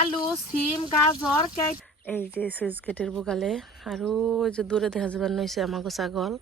আলু সিম গাজর এই যে সুইচ গেটের বোকালে আর ওই যে দূরে দেখা যাবার নইছে আমাকে ছাগল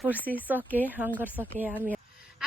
পড়ছি চকে হাঙ্গার চকে আমি।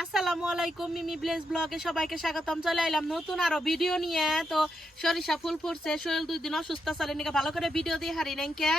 আসসালামু আলাইকুম, মিমি ব্লেজ ব্লগে সবাইকে স্বাগতম। চলে এলাম নতুন আরো ভিডিও নিয়ে। তো সরিষা ফুল ফুটছে, শরীর 2 দিন অসুস্থ চলে নিকে ভালো করে ভিডিও দিয়ে হারি নাইকে।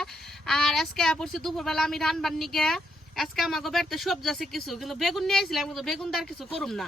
আর আজকে পড়ছি দুপুরবেলা আমি রানবার নিকে। আজকে আমাকে বাড়িতে সবজি আছে কিছু, কিন্তু বেগুন নিয়ে আসছিলাম, কিন্তু বেগুন তার কিছু করুম না।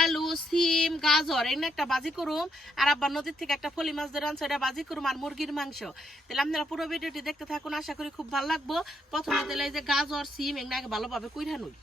আলু সিম গাজর এনে একটা বাজি করুম, আর আব্বার নদীর থেকে একটা ফলি মাছ ধরে আনছে এটা বাজি করুম, আর মুরগির মাংস। তাহলে আপনারা পুরো ভিডিওটি দেখতে থাকুন, আশা করি খুব ভালো লাগবো। প্রথমে তাহলে এই যে গাজর সিম এগুলো ভালোভাবে কুইরা নই।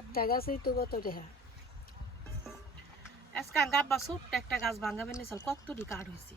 একটা গাছই তো কত টাকা। আজকে গাব্বা ছোট্ট একটা গাছ ভাঙাবে নিয়েছিল, কতটি কাঠ হয়েছে।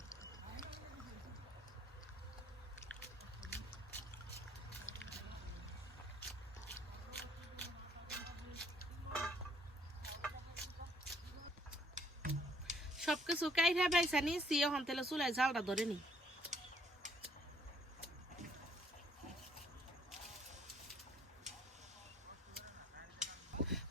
সবকিছু কাইরা বাইসা নিয়েছি, এখন তেলে চুলায় ঝালটা ধরে নি।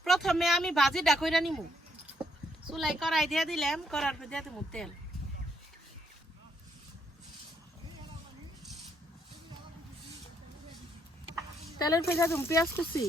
প্রথমে আমি ভাজিটা কইরা নিমু, চুলাই কড়াই দিয়ে দিলাম, করার পর দিয়ে দিমু তেল। তেলের পর দিয়ে দিমু পেঁয়াজ কুচি,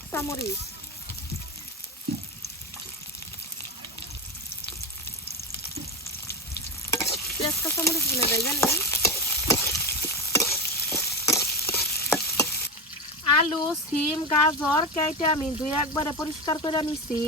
কাঁচামরিচ, পেঁয়াজ কাঁচামরিচ গুলো দেয় জানি। আলু সিম গাজর কেটে আমি একবারে পরিষ্কার করে নিছি।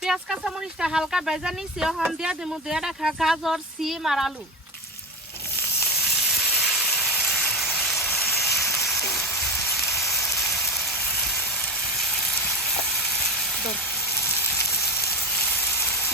পেঁয়াজ কাঁচামরিচটা হালকা ভেজা নিছি, এখন দিয়ে দিমু রাখা গাজর সিম আর আলু।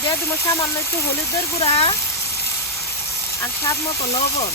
দিয়ে দিমু সামান্য একটু হলুদের গুঁড়া আর স্বাদ মতো লবণ।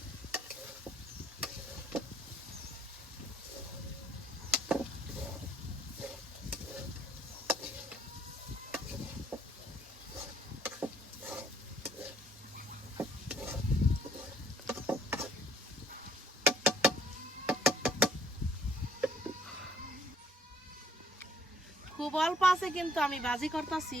খুব অল্প আছে, কিন্তু আমি ভাজি করতেছি।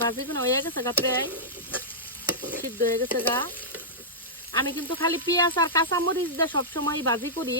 ভাজিগুলো হয়ে গেছে গা, প্রায় সিদ্ধ হয়ে গেছে গা। আমি কিন্তু খালি পেঁয়াজ আর কাঁচামরিচ দিয়ে সবসময় ভাজি করি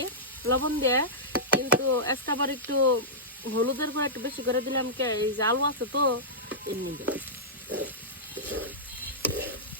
লবণ দিয়ে, কিন্তু আজকাবার একটু হলুদের গুঁড়া একটু বেশি করে দিলাম। এই যে আলু আছে তো এমনি।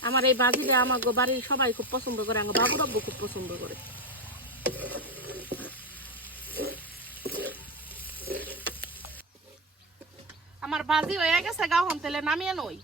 আমার এই ভাজিটা আমার বাড়ির সবাই খুব পছন্দ করে, আমার বাবুর আব্বু খুব পছন্দ করে। আমার ভাজি হয়ে গেছে গা, এখন তেলে নামিয়ে নই।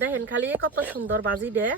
দেখেন খালি কত সুন্দর ভাজি দে।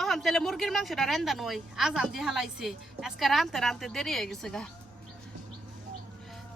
এখন তেলে মুরগির মাংসটা রান্দা নই, আজান দিয়ে হালাইছে। আজকে রানতে রানতে দেরি হয়ে গেছে গা।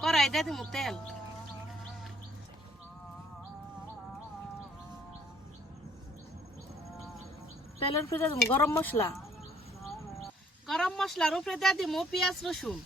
কড়াই দিয়ে দিমু তেল, তেলের উপরে দিমু গরম মশলা, গরম মশলার উপরে দিয়ে দিমু পেঁয়াজ রসুন।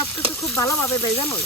সবকিছু খুব ভালোভাবে ভেজে নই।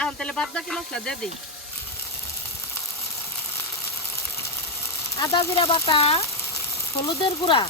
এখন তাহলে বাদ বাকি মশলা দিয়ে দিই। আদা জিরা বাটা, হলুদের গুঁড়া,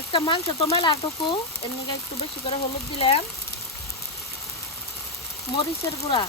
একটা মাংস তো মেলাটুকু এমনি একটু বেশি করে হলুদ দিলাম, মরিচের গুঁড়া,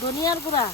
ধনিয়ার গুঁড়া,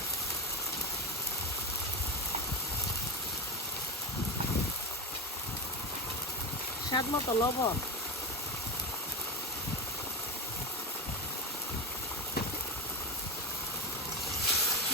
স্বাদ মতো লবণ,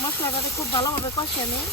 মশলাটাকে খুব ভালোভাবে কষিয়ে নিই।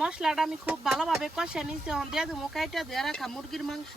মশলাটা আমি খুব ভালোভাবে কষিয়ে নিয়েছি। এখন দিয়ে দেবো কাইটা দিয়ে রাখা মুরগির মাংস।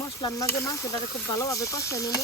মশলার মাঝে মাংসটাকে খুব ভালোভাবে কষিয়ে নিব।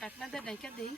ঢাকনাতে ঢেকে দিই।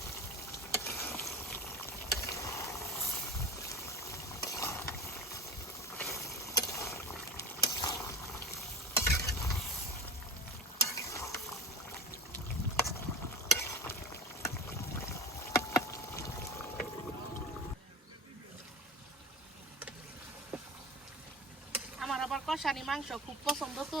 আমার আবার কষানি মাংস খুব পছন্দ, তো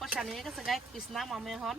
কষানি হয়ে গেছে গায়ে পিস নাম আমি এখন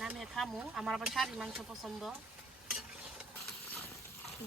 নামিয়ে খামু। আমার আবার শাড়ি মাংস পছন্দ।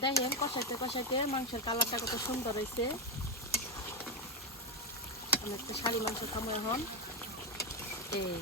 দেখেন কষাইতে কষাইতে মাংসের কালারটা কত সুন্দর হয়েছে। আমি একটা শাড়ি মাংস খামু এখন। এই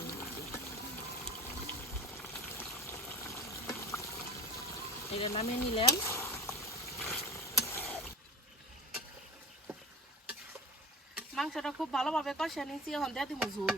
এটা নামিয়ে নিলাম। মাংসটা খুব ভালোভাবে কষিয়ে নিয়েছি। এখন দিয়ে দিব ঝোল।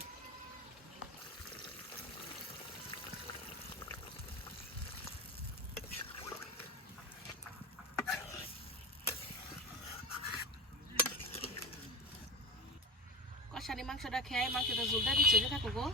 কষানি মাংসটা খেয়ে মাংসটা জলটা দিচ্ছে যে থাকো গো।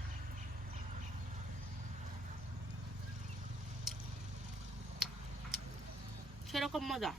সেরকম মজা।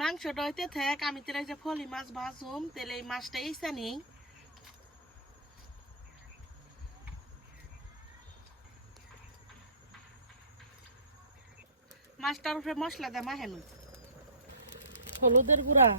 মাংসটা হইতে থাক, আমি তেলে যে ফলি মাছ ভাজুম, তেলে এই মাছটা ইসা নেই। মাছটার উপরে মশলা দেওয়া হেন, হলুদের গুঁড়া,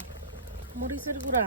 মরিচের গুঁড়া,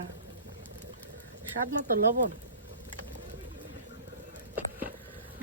স্বাদ মতো লবণ,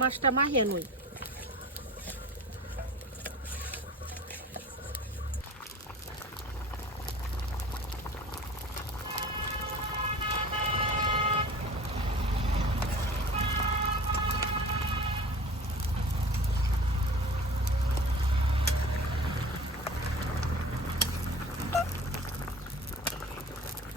মাছটা মাহিয়ে নই।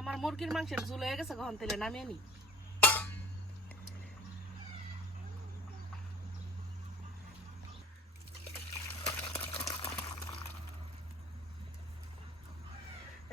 আমার মুরগির মাংসের ঝোল হয়ে গেছে, কখন তেলে নামিয়ে নি।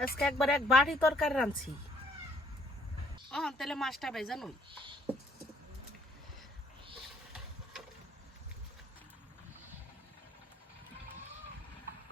আজকে একবার এক বাড়ি তরকারি রাঁধছি। তাহলে মাছটা ভেজা নই।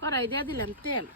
কড়াই দিয়ে দিলাম তেল,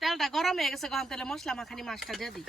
তেলটা গরম হয়ে গেছে, কখন তেলে মশলা মাখানি মাছটা দিয়ে দিই।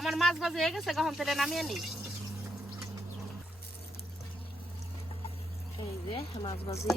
আমার মাছ ভাজি হয়ে গেছে, কখন তেলে নামিয়ে নি। এই যে মাছ ভাজি,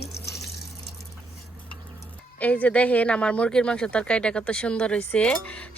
এই যে দেখেন আমার মুরগির মাংস তরকারিটা কত সুন্দর হয়েছে।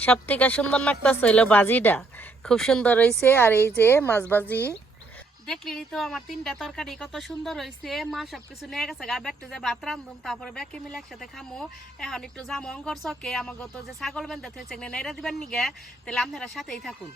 সব থেকে সুন্দর লাগতেছে হইলো ভাজিটা, খুব সুন্দর হয়েছে। আর এই যে মাছ ভাজি দেখলি তো আমার 3টা তরকারি কত সুন্দর হয়েছে। মা সবকিছু নিয়ে গেছে, গা ব্যাগটা যে ভাত রান্ধুম, তারপরে ব্যাগকে মিলে একসাথে খামো। এখন একটু যাবো অঙ্গর চকে, আমাকে তো যে ছাগল বেঁধে হয়েছে নেড়া দিবেন নিগে, তাহলে আপনারা সাথেই থাকুন।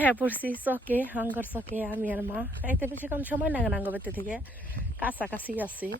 হ্যাঁ পড়ছি চকে, অঙ্গর চকে আমি আর মা। এতে বেশিক্ষণ সময় লাগে না, অঙ্গবেতে থেকে কাছাকাছি আছি।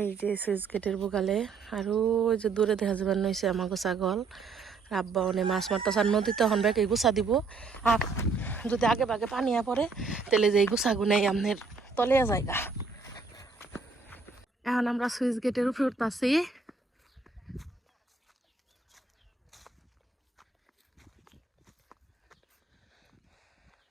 এই যে সুইচ গেটের বোকালে আর ওই যে দূরে দেখা যাবার নইছে আমাকে ছাগল। আব্বা অনেক মাছ মারতেছে, আর নদীতে এখন ব্যাগে গুছা দিব। আর যদি আগে ভাগে পানিয়া পড়ে তাহলে যে গুছাগু নেই আপনার তলিয়া জায়গা। এখন আমরা সুইচ গেটের উপরে উঠতেছি।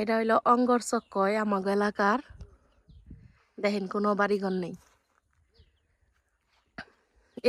এটা হইলো অঙ্গর চক কয় আমাগো এলাকার। দেখেন কোনো বাড়িঘর নেই।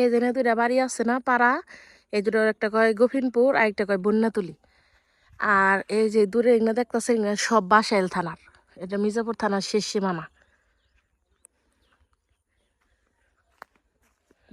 এই যে 2টা বাড়ি আছে না পাড়া, এই দুটোর একটা কয় গোফিনপুর আর একটা কয় বন্যাতুলি। আর এই যে দূরে এগুলো দেখতেছে সব বাসাইল থানার, এটা মির্জাপুর থানার শেষ সীমানা।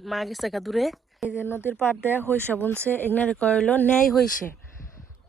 মা গেছে কা দূরে। এই যে নদীর পাড় দেয়া হইসা বুনছে, এগুলার কয় হইলো ন্যায় হইছে।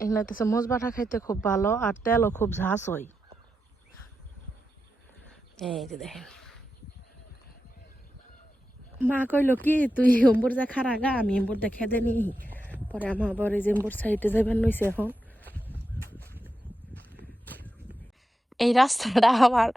এগুলাতে মোজ বাটা খাইতে খুব ভালো, আর তেলও খুব ঝাঁস হয়। এই যে দেখেন মা কইলো কি তুই এম্বুর যা খারা গা, আমি এম্বুর দেখে দেনি। পরে আমার আবার এই যে এম্বুর সাইডে যাবেন নইছে। এখন এই রাস্তাটা আমার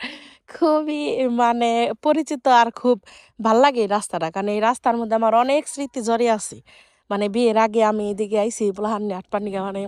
খুবই মানে পরিচিত, আর খুব ভাল লাগে এই রাস্তাটা। কারণ এই রাস্তার মধ্যে আমার অনেক স্মৃতি জড়িয়ে আছে। মানে বিয়ের আগে আমি এদিকে আইছি পোলাহান্নি আটপান্নিকা, মানে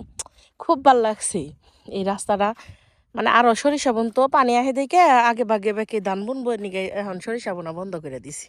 খুব ভাল লাগছে এই রাস্তাটা। মানে আরো সরিষা বুন তো পানি আহে দেখে আগে বাগে বাকি ধান বুনবো নিগে এখন সরিষা বোনা বন্ধ করে দিছি।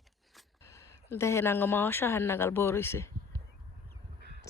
দেখেন আঙ্গ মা অসহায় নাগাল বউ রইছে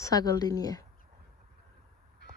ছাগল দি নিয়ে।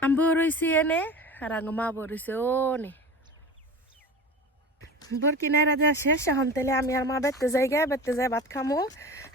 আমি বউ রইছি এনে আর আঙ্গ মা বউ রইছে ও নে। বরকি নাইরা দেওয়া শেষ, এখন তাহলে আমি আর মা বেড়তে যাই গে, বেড়তে যাই ভাত খামো।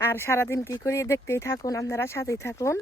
আর সারাদিন কি করি দেখতেই থাকুন, আপনারা সাথেই থাকুন।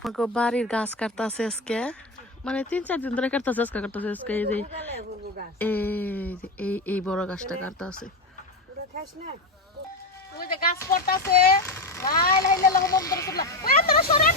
আমাকে বাড়ির গাছ কাটতেছে আজকে, মানে 3-4 দিন ধরে কাটতেছে, আজকে কাটতেছে। আজকে এই যে এই বড় গাছটা কাটতেছে। ওই যে গাছ পড়তাছে লাই লাই লাই লাই মন ধরে চলা ওই আপনারা সরেন।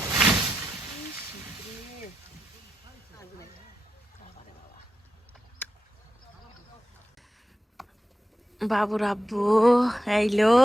বাবুর আব্বু আইলো।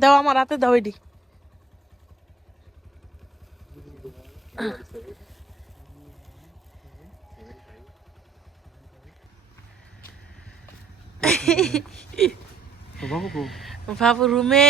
দাও আমার হাতে দাও এডি। বাবু রুমে